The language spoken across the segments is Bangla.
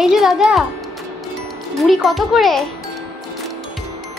এই যে দাদা, মুড়ি কত করে?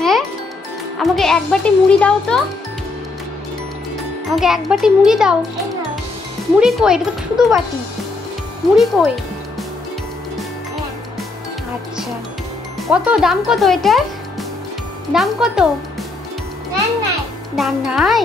হ্যাঁ, আমাকে এক বাটি মুড়ি দাও তো, আমাকে এক বাটি মুড়ি দাও। মুড়ি কই? এটা তো শুধু বাটি, মুড়ি কই? আচ্ছা, কত দাম? কত এটার দাম? কত দাম? নাই,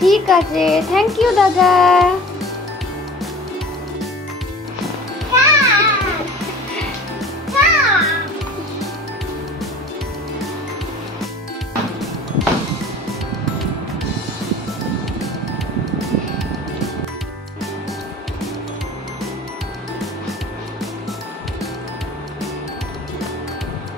ঠিক আছে, থ্যাংক ইউ দাদা।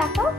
তাকাও।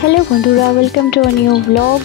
হ্যালো বন্ধুরা, welcome to a new blog.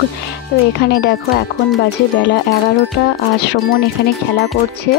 তো এখানে দেখো, এখন বাজে বেলা 11টা আর শ্রমণ এখানে খেলা করছে।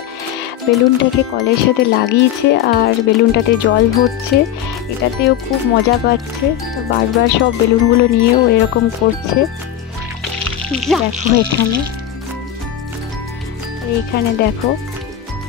বেলুনটাকে কলের সাথে লাগিয়েছে আর বেলুনটাতে জল ভরছে, এটাতেও খুব মজা পাচ্ছে। তো বারবার সব বেলুনগুলো নিয়েও এরকম করছে। দেখো এইখানে দেখো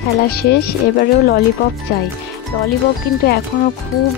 খেলা শেষ, এবারেও ললিপপ চাই। ললিপপ কিন্তু এখনও খুব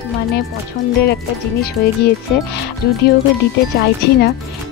পছন্দের একটা জিনিস হয়ে গিয়েছে, যদিও ওকে দিতে চাইছি না,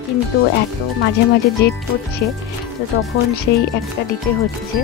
কিন্তু এত মাঝে মাঝে জেদ করছে, তো তখন সেই একটা দিতে হচ্ছে।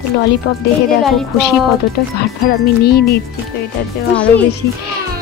তো ললিপপ দেখে দেখো খুশি কতটা, বারবার আমি নিয়ে নিচ্ছি, তো এটাতেও আরও বেশি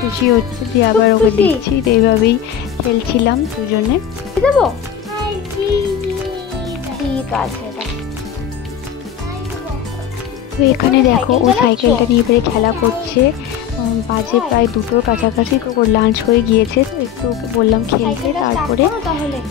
খুশি হচ্ছে, দিয়ে আবার ওকে দিচ্ছি। তো এইভাবেই খেলছিলাম দুজনে। দেবো, ঠিক আছে। তো এখানে দেখো ও সাইকেলটা নিয়ে এবারে খেলা করছে। বাজে প্রায় 2টোর কাছাকাছি, তো ওর লাঞ্চ হয়ে গিয়েছে, তো একটু ওকে বললাম খেলতে, তারপরে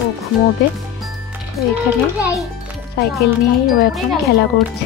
ও ঘুমোবে। তো এখানে সাইকেল নিয়েই ও এখন খেলা করছে।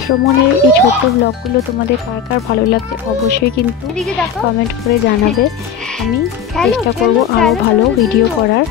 শ্রমণের এই ছোট্ট ব্লগগুলো তোমাদের কার কার ভালো লাগছে অবশ্যই কিন্তু কমেন্ট করে জানাবে, আমি চেষ্টা করব আরও ভালো ভিডিও করার।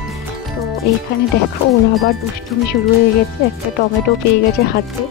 তো এইখানে দেখো ওর আবার দুষ্টুমি শুরু হয়ে গেছে, একটা টমেটো পেয়ে গেছে হাতে,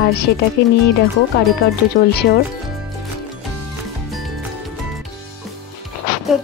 আর সেটাকে নিয়েই দেখো কারুকার্য চলছে ওর।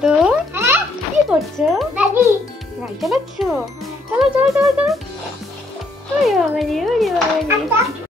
তো কি করছো? গাড়ি চালাচ্ছো? চলো চলো চলো চলো। ওরে বাবারে, ওরে বাবারে।